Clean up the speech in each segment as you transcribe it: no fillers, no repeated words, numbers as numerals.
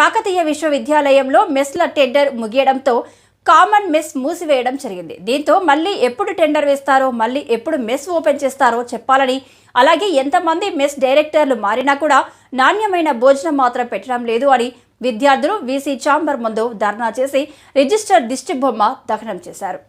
కాకతీయ విశ్వవిద్యాలయంలో మెస్ల tender ముగియడంతో common mess మూసివేయడం జరిగింది. దీంతో మళ్ళీ ఎప్పుడు టెండర్ వేస్తారో, మళ్ళీ ఎప్పుడు మెస్ ఓపెన్ చేస్తారో చెప్పాలని, అలాగే ఎంతమంది మెస్ డైరెక్టర్లు మారినా కూడా నాణ్యమైన భోజనం మాత్రం పెట్టడం లేదు అని విద్యార్థులు వీసీ ఛాంబర్ ముందు ధర్నా చేసి రిజిస్టర్ దిష్టి బొమ్మ దహనం చేశారు.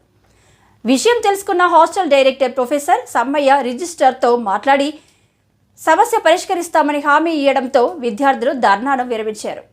విషయం తెలుసుకున్న హాస్టల్ డైరెక్టర్ ప్రొఫెసర్ సమ్మయ్య రిజిస్టర్తో మాట్లాడి సమస్య పరిష్కరిస్తామని హామీ ఇవ్వడంతో విద్యార్థులు ధర్నాను విరమించారు.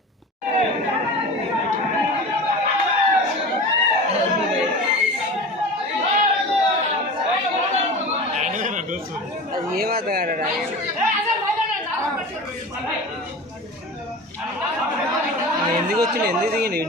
ఎందుకు వచ్చింది ఎందుకు దిగింది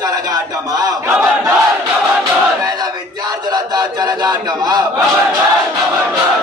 చెలగాటమా పేద విద్యార్థులతో చెలగాటమా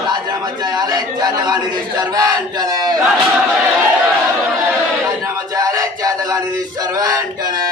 రాజీనామా చేయాలి చేతగాని రిజిస్టర్ వెంటనే రాజీనామా చేయాలి చేతగాని రిజిస్టర్ వెంటనే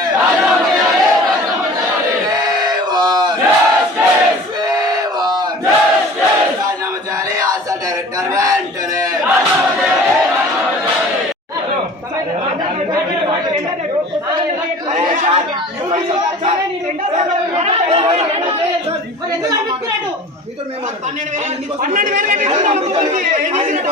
రాజీనామా చేయాలి హాస్టల్ డైరెక్టర్ వెంటనే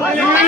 రిజిస్టర్